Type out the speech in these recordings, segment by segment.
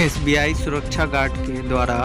SBI सुरक्षा guard के द्वारा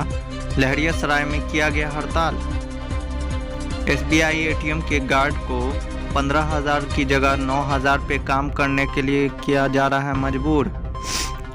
लहरियासराय में किया गया हड़ताल। एसबीआई एटीएम के गार्ड को 15,000 की जगह 9,000 पे काम करने के लिए किया जा रहा है मजबूर।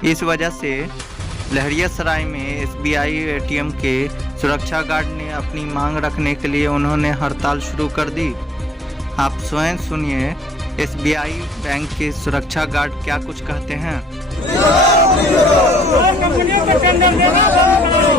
इस वजह से लहरियासराय में एसबीआई एटीएम के सुरक्षा गार्ड ने अपनी मांग रखने के लिए उन्होंने हड़ताल शुरू कर दी। आप स्वयं सुनिए एसबीआई बैंक के सुरक्षा गार्ड क्या कुछ कहते हैं। कंपनियों को टेंडर देना बंद करो,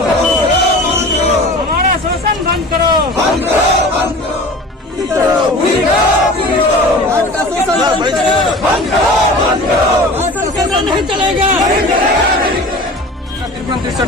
हमारा शोषण बंद करो, बंद करो, बंद करो, नहीं चलेगा।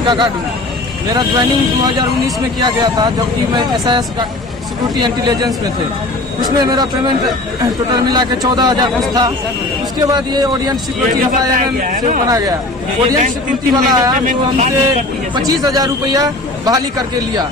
का गार्ड हूँ। मेरा ज्वाइनिंग 2019 में किया गया था, जबकि मैं एसआईएस सिक्योरिटी इंटेलिजेंस में थे। उसमें मेरा पेमेंट टोटल मिला के 14,000 कुछ था। उसके बाद ये ऑडियंस सिक्योरिटी FIM से बना गया। ऑडियंस सिक्योरिटी वाला आया तो हमसे 25,000 रुपया बहाली करके लिया।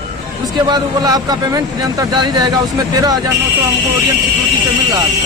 उसके बाद वो बोला आपका पेमेंट निरंतर जारी रहेगा। उसमें 13,900 हमको ऑडियंस सिक्योरिटी से मिल रहा था।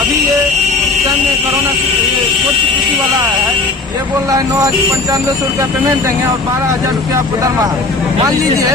अभी ये टाइम में कोरोना कोर्ट सिक्योरिटी वाला है, ये बोल रहा है 9,9500 रुपया पेमेंट देंगे और 12,000 रुपया आपको दरमाहा। मान लीजिए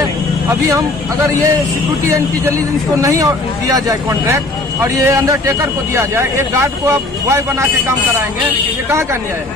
अभी हम अगर ये सिक्योरिटी इंटेलिजेंस को नहीं दिया जाए कॉन्ट्रैक्ट और ये अंडरटेकर को दिया जाए, एक गार्ड को आप बॉय बना के काम कराएंगे, ये कहाँ का न्याय है?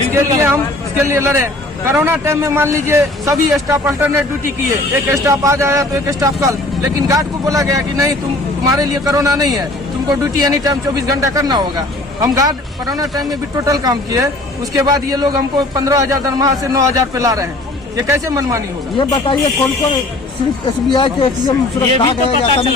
इसके लिए लड़े। कोरोना टाइम में मान लीजिए सभी स्टाफ अल्टरनेट ड्यूटी किए, एक स्टाफ आज आया तो एक स्टाफ कल, लेकिन गार्ड को बोला गया कि नहीं तुम्हारे लिए कोरोना नहीं है, तुमको ड्यूटी एनी टाइम 24 घंटा करना होगा। हम गार्ड कोरोना टाइम में भी टोटल काम किए। उसके बाद ये लोग हमको 15,000 दरमाहा से 9,000 पे ला रहे हैं। ये कैसे मनमानी होगा? ये बताइए कौन कौन सिर्फ एसबीआई के एटीएम सुरक्षा है या सभी?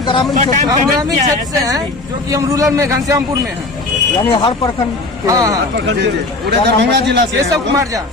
ग्रामीण क्षेत्र से हैं, जो कि हम रूरल में घनश्यामपुर में हैं, यानी हर प्रखंड। पूरे दरभंगा जिला से। सब कुमार जा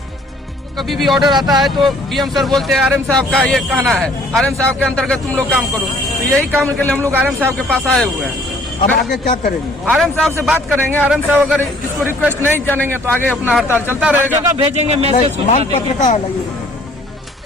कभी भी ऑर्डर आता है तो डीएम सर बोलते हैं RM साहब का ये कहना है, RM साहब के अंतर्गत तुम लोग काम करो। तो यही काम के लिए हम लोग RM साहब के पास आए हुए हैं। अब आगे क्या करेंगे? RM साहब से बात करेंगे। RM साहब अगर इसको रिक्वेस्ट नहीं जानेंगे तो आगे अपना हड़ताल चलता रहेगा। भेजेंगे मैसेज। मांग पत्र का लगे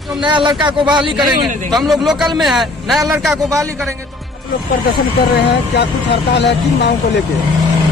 तो नया लड़का को बहाली करेंगे तो हम लोग लोकल में है, नया लड़का को बहाली करेंगे तो लोग प्रदर्शन कर रहे हैं। क्या कुछ हड़ताल है, किन मांग को लेके?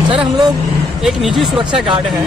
सर हम लोग एक निजी सुरक्षा गार्ड है।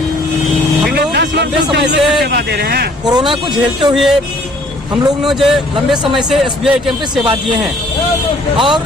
हम लोग लंबे समय से कोरोना को झेलते हुए हम लोग ने जो लंबे समय से SBI ATM पे सेवा दिए हैं और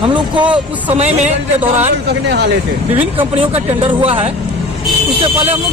हम लोग को उस समय में के दौरान विभिन्न कंपनियों का टेंडर हुआ है। उससे पहले हम लोग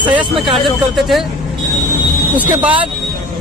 SIS में कार्यरत करते थे। उसके बाद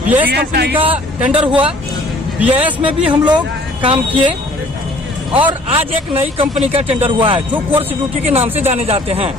BIS कंपनी का टेंडर हुआ, BIS में भी हम लोग काम किए और आज एक नई कंपनी का टेंडर हुआ है जो कोर सिक्योरिटी के नाम से जाने जाते हैं।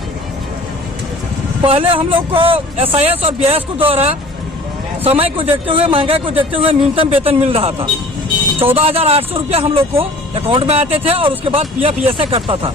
पहले हम लोग को SIS और BIS को द्वारा समय को देखते हुए, महंगाई को देखते हुए न्यूनतम वेतन मिल रहा था। 14,800 रुपया हम लोग को अकाउंट में आते थे और उसके बाद PF ESA कटता था।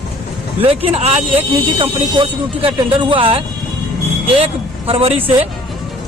लेकिन आज एक निजी कंपनी कोर सिक्योरिटी का टेंडर हुआ है 1 फरवरी से,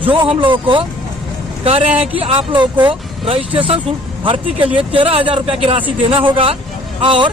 जो हम लोगों को कह रहे हैं कि आप लोगों को रजिस्ट्रेशन भर्ती के लिए 13,000 रुपया की राशि देना होगा और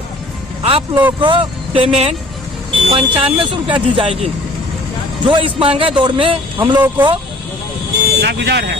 आप लोगों को पेमेंट 9500 रुपया दी जाएगी, जो इस महंगाई दौर में हम लोगों को नागुजार है,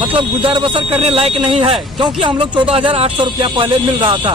मतलब गुजार बसर करने लायक नहीं है, क्योंकि हम लोग 14,800 रुपया पहले मिल रहा था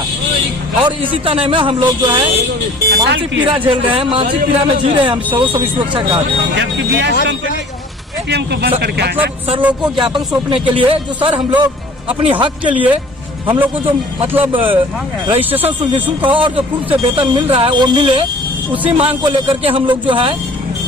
और इसी तरह में हम लोग जो है मानसिक पीड़ा झेल रहे हैं, मानसिक पीड़ा में जी रहे हैं हम सभी सुरक्षा गार्ड। मतलब सर लोग को ज्ञापन सौंपने के लिए जो सर हम लोग अपनी हक के लिए हम लोग को जो मतलब रजिस्ट्रेशन निःशुल्क और जो पूर्व से वेतन मिल रहा है वो मिले, उसी मांग को लेकर के हम लोग जो है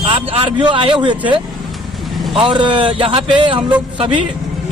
आज RBO आए हुए थे और यहाँ पे हम लोग सभी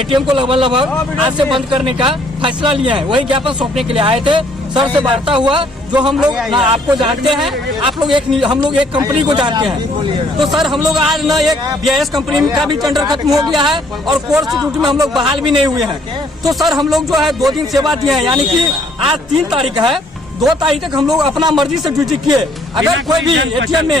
ATM को लगभग आज से बंद करने का फैसला लिया है। वही ज्ञापन सौंपने के लिए आए थे। सर से वार्ता हुआ, जो हम लोग ना आपको जानते हैं, आप लोग हम लोग एक कंपनी को जानते हैं। तो सर हम लोग आज ना एक BIS कंपनी का भी टेंडर खत्म हो गया है और कोर सिक्योरिटी में हम लोग बहाल भी नहीं हुए हैं। तो सर हम लोग जो है 2 दिन सेवा दिए हैं, यानी कि आज 3 तारीख है, 2 तारीख तक हम लोग अपना मर्जी से ड्यूटी किए। अगर कोई भी ATM में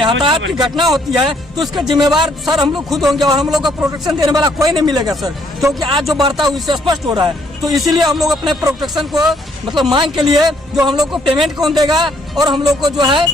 हताहत की घटना होती है तो उसके जिम्मेवार सर हम लोग खुद होंगे और हम लोग का प्रोटेक्शन देने वाला कोई नहीं मिलेगा सर, क्योंकि आज जो वार्ता हुई इससे स्पष्ट हो रहा है। तो इसीलिए हम लोग अपने प्रोटेक्शन को मतलब मांग के लिए जो हम लोग को पेमेंट कौन देगा और हम लोग को जो है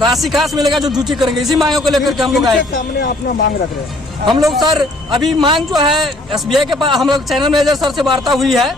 राशि खास मिलेगा जो ड्यूटी करेंगे, इसी मांगों को लेकर के हम लोग आए। सामने अपना मांग रख रहे हैं। हम लोग सर अभी मांग जो है SBI के पास हम लोग चैनल मैनेजर सर से वार्ता हुई है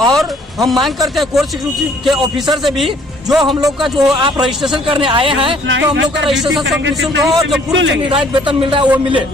और हम मांग करते हैं कोर सिक्योरिटी के ऑफिसर से भी जो हम लोग का जो आप रजिस्ट्रेशन करने आए हैं तो हम लोग का रजिस्ट्रेशन सब निःशुल्क हो और जो पूरी निर्धारित वेतन मिल रहा है वो मिले।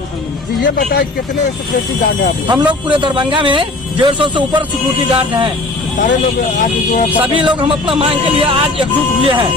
जी ये बताए कितने सिक्योरिटी गार्ड हैं? हम लोग पूरे दरभंगा में 150 से ऊपर सिक्योरिटी गार्ड हैं। सारे लोग आज जो सभी लोग हम अपना मांग के लिए आज एकजुट हुए हैं।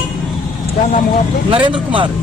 क्या नाम हुआ आपका? नरेंद्र कुमार।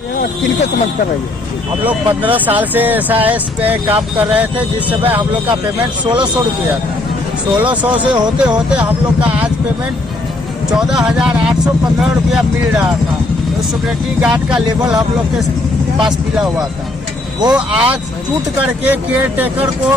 किनके समझ कर रही है? हम लोग 15 साल से SAS पे काम कर रहे थे, जिस समय हम लोग का पेमेंट 1600 रुपया था। 1600 से होते होते हम लोग का आज पेमेंट 14,815 रुपया मिल रहा था। तो सिक्योरिटी गार्ड का लेवल हम लोग के पास मिला हुआ था, वो आज छूट करके केयर टेकर को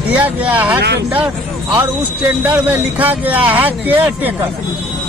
दिया गया है टेंडर और उस टेंडर में लिखा गया है केयर टेकर,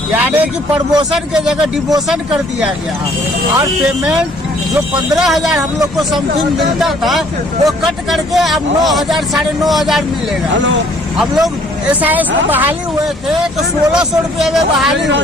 यानी कि प्रमोशन के जगह डिमोशन कर दिया गया है। और पेमेंट जो 15,000 हम लोग को समथिंग मिलता था वो कट करके अब 9,000 साढ़े 9,000 मिलेगा। हम लोग SAS में बहाली हुए थे तो 1600 रुपये में बहाली हुए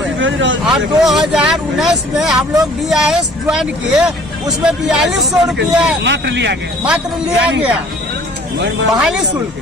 और 2019 में हम लोग DIS ज्वाइन किए, उसमें 4200 रुपये मात्र लिया गया बहाली शुल्क।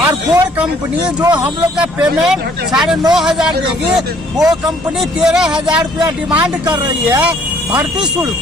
और कोर कंपनी जो हम लोग का पेमेंट 9,500 देगी, वो कंपनी 13,000 रुपया डिमांड कर रही है भर्ती शुल्क।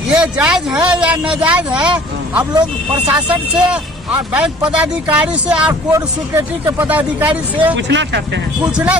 ये जायज है या नाजायज है? हम लोग प्रशासन से और बैंक पदाधिकारी से और कोर सिक्योरिटी के पदाधिकारी से पूछना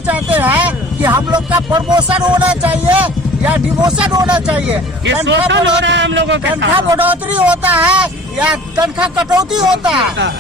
चाहते हैं कि हम लोग का प्रमोशन होना चाहिए या डिमोशन होना चाहिए। तनख्वाह बढ़ोतरी होता है या तनख्वाह कटौती होता है?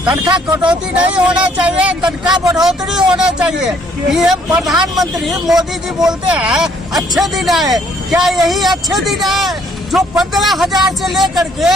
तनख्वाह कटौती नहीं होना चाहिए, तनख्वाह बढ़ोतरी होना चाहिए। PM प्रधानमंत्री मोदी जी बोलते हैं अच्छे दिन आए, क्या यही अच्छे दिन है जो 15,000 से लेकर के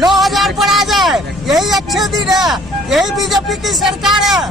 9,000 पर आ जाए? यही अच्छे दिन है? यही बीजेपी की सरकार है?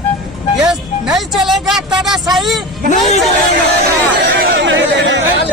ये नहीं चलेगा, तानाशाही नहीं चलेगा।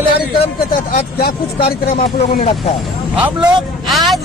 कार्यक्रम के तहत आज क्या कुछ कार्यक्रम आप लोगों ने रखा? हम लोग आज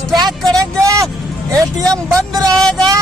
स्ट्राइक करेंगे, ATM बंद रहेगा।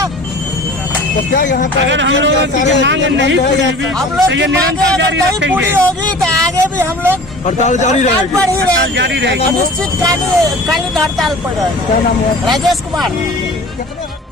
तो क्या यहाँ पर अगर हम लोगों की मांग नहीं पूरी हुई हम लोग की मांगे अगर नहीं पूरी होगी तो आगे भी हम लोग हड़ताल जारी रहेगी, अनिश्चितकालीन हड़ताल पर रहेगी। क्या नाम हुआ? राजेश कुमार।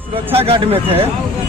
सुरक्षा गार्ड में थे,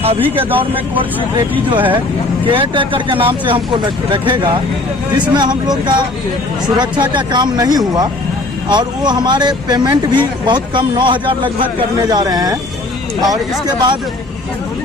अभी के दौर में कोर सिक्योरिटी जो है केयर टेकर के नाम से हमको रखेगा, जिसमें हम लोग का सुरक्षा का काम नहीं हुआ और वो हमारे पेमेंट भी बहुत कम 9,000 लगभग करने जा रहे हैं। और इसके बाद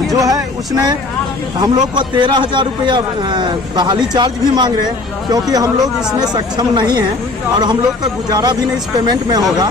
जो है उसने हम लोग को 13,000 रुपया बहाली चार्ज भी मांग रहे हैं, क्योंकि हम लोग इसमें सक्षम नहीं हैं और हम लोग का गुजारा भी नहीं इस पेमेंट में होगा।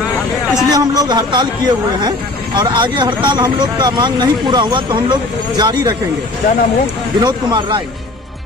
इसलिए हम लोग हड़ताल किए हुए हैं और आगे हड़ताल हम लोग का मांग नहीं पूरा हुआ तो हम लोग जारी रखेंगे। क्या नाम है? विनोद कुमार राय।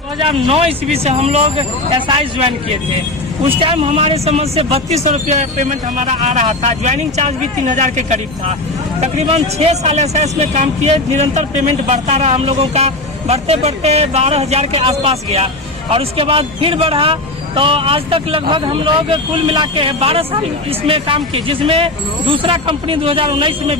2009 ईस्वी से हम लोग SI ज्वाइन किए थे। उस टाइम हमारे समझ से 3200 रुपये पेमेंट हमारा आ रहा था। ज्वाइनिंग चार्ज भी 3,000 के करीब था। तकरीबन 6 साल SAS में काम किए, निरंतर पेमेंट बढ़ता रहा हम लोगों का, बढ़ते बढ़ते 12,000 के आसपास गया और उसके बाद फिर बढ़ा तो आज तक लगभग हम लोग कुल मिला के 12 साल इसमें काम किए, जिसमें दूसरा कंपनी 2019 में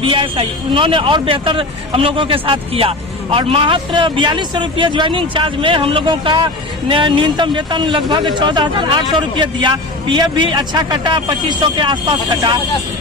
BIS आई, उन्होंने और बेहतर हम लोगों के साथ किया और मात्र 4200 रुपये ज्वाइनिंग चार्ज में हम लोगों का न्यूनतम वेतन लगभग 14,800 रुपये दिया। PF भी अच्छा कटा, 2500 के आसपास कटा,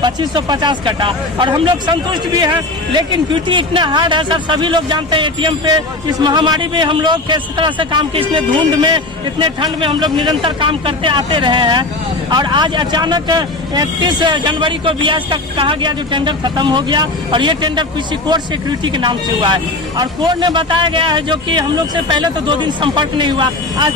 2550 कटा और हम लोग संतुष्ट भी हैं। लेकिन ड्यूटी इतना हार्ड है सर, सभी लोग जानते हैं। ATM पे इस महामारी में हम लोग किस तरह से काम किए, इतने धुंध में, इतने ठंड में हम लोग निरंतर काम करते आते रहे हैं और आज अचानक 31 जनवरी को BIS तक कहा गया जो टेंडर खत्म हो गया और ये टेंडर किसी कोर सिक्योरिटी के नाम से हुआ है और कोर ने बताया गया है, जो कि हम लोग से पहले तो 2 दिन संपर्क नहीं हुआ। आज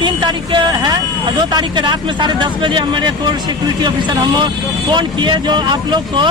3 तारीख है और 2 तारीख के रात में 10:30 बजे हमारे कोर सिक्योरिटी ऑफिसर हम फोन किए जो आप लोग को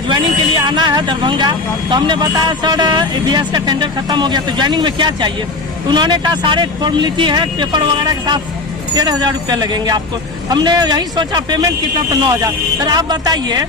ज्वाइनिंग के लिए आना है दरभंगा। तो हमने बताया सर BIS का टेंडर खत्म हो गया तो ज्वाइनिंग में क्या चाहिए। उन्होंने कहा सारे फॉर्मेलिटी है, पेपर वगैरह के साथ 13,000 रुपये लगेंगे आपको। हमने यही सोचा पेमेंट कितना तो 9,000। सर आप बताइए,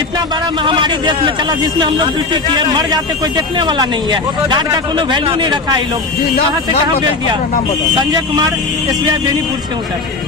इतना बड़ा महामारी देश में चला जिसमें हम लोग ड्यूटी किए, मर जाते कोई देखने वाला नहीं है, गार्ड का कोई वैल्यू नहीं रखा है। लोग कहाँ से कहाँ भेज दिया। संजय कुमार SBI बेनीपुर से हूँ सर।